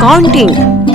Counting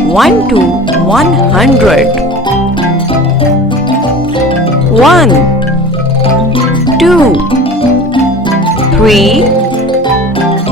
1 to 100. 1, 2, 3,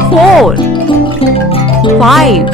4, 5,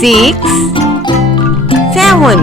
6, 7,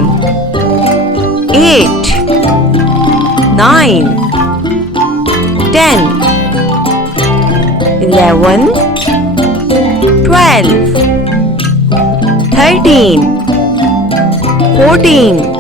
8, 9, 10, 11, 12, 13, 14,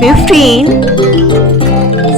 15,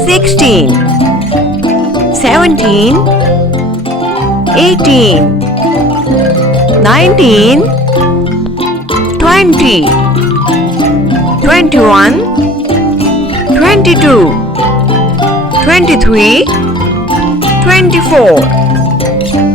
16, 17, 18, 19, 20, 21, 22, 23, 24,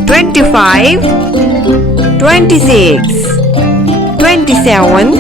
25, 26, 27,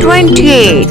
28,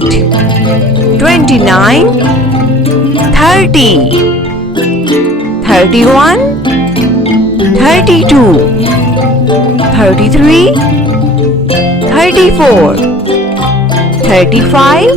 29, 30, 31, 32, 33, 34, 35,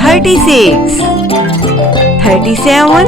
36, 37,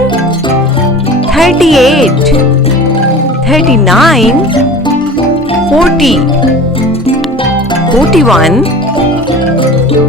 38, 39, 40, 41,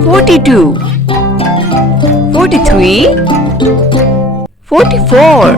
42, 43, 44,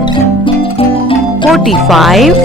45,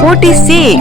46,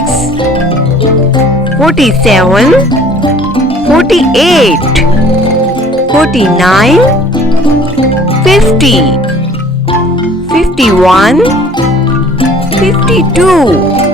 47, 48, 49, 50, 51, 52,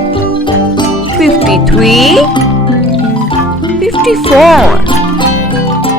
53, 54,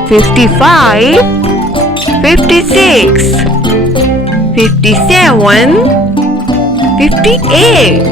55, 56, 57, 58,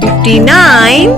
59,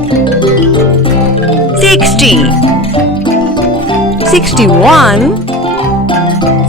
60, 61,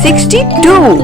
62,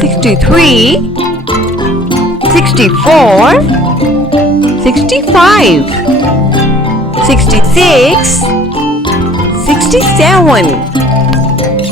63, 64, 65, 66, 67,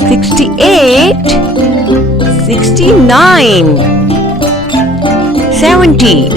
68, 69, 70,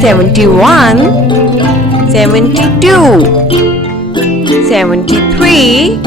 71, 72, 73,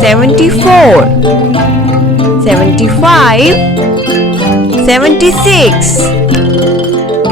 74, 75, 76,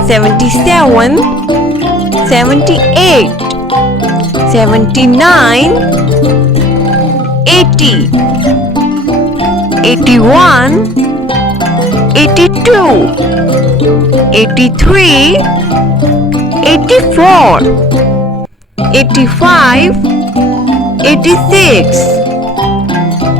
77, 78, 79, 80, 81, 82, 83, 84, 85, 86,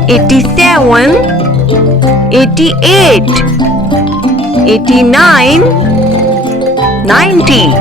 87, 88, 89, 90,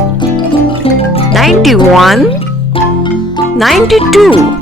91, 92,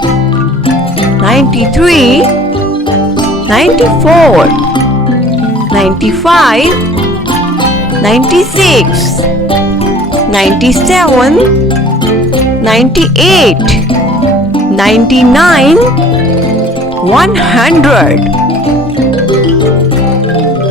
93, 94, 95, 96, 97, 98, 99, 100.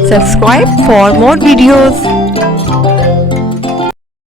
Subscribe for more videos.